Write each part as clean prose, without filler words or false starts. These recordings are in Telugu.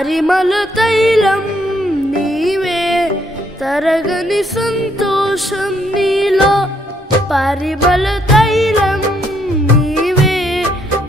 పరిమళ తైలం నీవే తరగని సంతోషం నీలో పరిమళ తైలం నీవే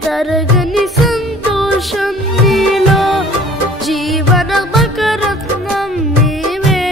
తరగని సంతోషం నీలో జీవన మకరత్నం నీవే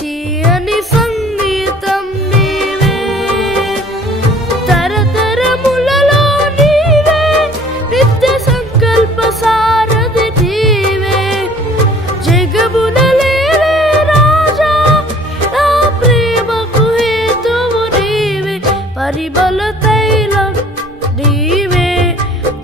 తీయని సంగీతం నీవే తరతరములలో నీవే నిత్య సంకల్ప సారథి నీవే జగమునలే రాజా నా ప్రేమకు హేతువు నీవే పరిమళ తైలం నీవే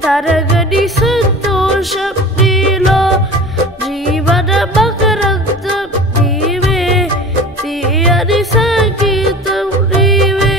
తరగని సంతోషం నీలో జీవన మకరందం నీవే తీయని సంగీతం నీవే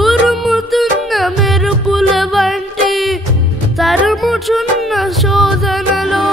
ఉరుముతున్న మెరుపుల వంటి తరుముచున్న శోధనలో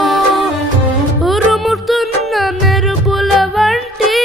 ఉరుముతున్న మెరుపుల వంటి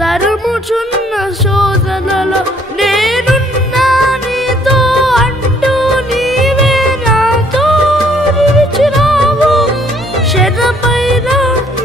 తరుముచున్న శోధనలో నేనున్నా నీతో అంటూ నీవే నాతో నిలిచినావు శరపైన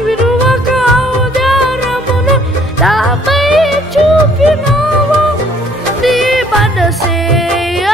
విరువక ఔదారమును నాపై చూపినావు నీ మనసే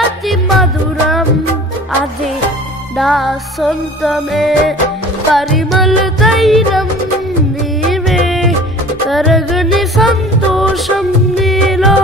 అతి మధురం అది నా సొంతమే పరిమళ తైలం నీవే తరగని సంతోషం నీలో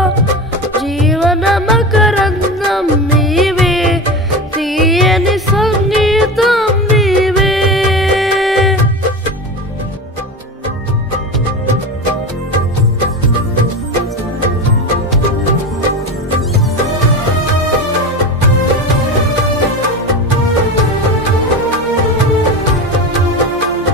జీవన మకరందం నీవే తీయని సంగీతం నీవే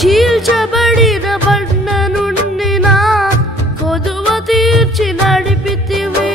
చీల్చబడిన బండ నుండి నా కొదువ తీర్చి నడిపితివి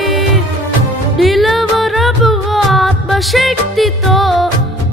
నిలవరపు ఆత్మశక్తితో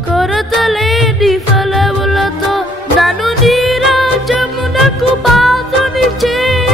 కొరతలేని ఫలములతో నన్ను నీ రాజ్యమునకు పాత్రుని చేయ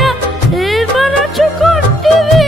ఏర్పరచుకొంటివి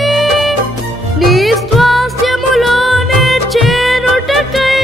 నీ స్వాస్థ్యములోనే చేరుటకై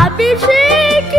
అభిషేకించినావు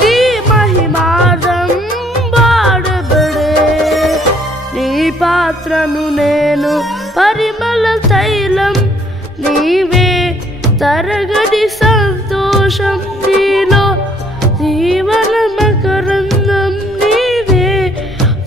నీ మహిమార్థం వాడబడే నీ పాత్రను నేను పరిమళ తైలం నీవే తరగని సంతోషం నీలో జీవన మకరందం నీవే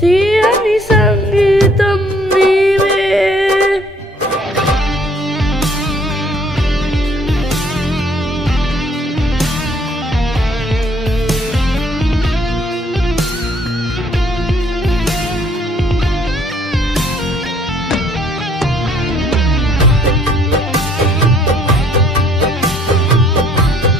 తీయని సంగీతం నీవే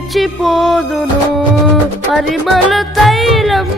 నిలిచిపోదును. పరిమళ తైలం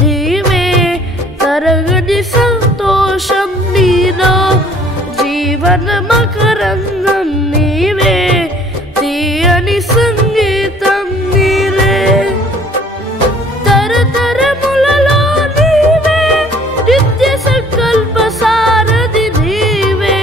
నీవే, తరగని సంతోషం నీలో, జీవన మకరందం నీవే, తీయని సంగీతం నీలే. తరతరములలో నీవే, నిత్య సంకల్ప సారథి నీవే,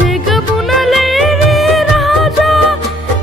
జగమున లేని రాజా,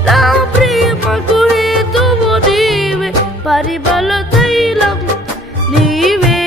నా ప్రేమకు హేతువు నీవే. పరిమళ తైలం నీవే,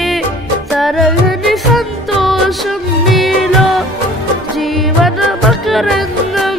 తరగని సంతోషం నీలో, జీవన మకరందం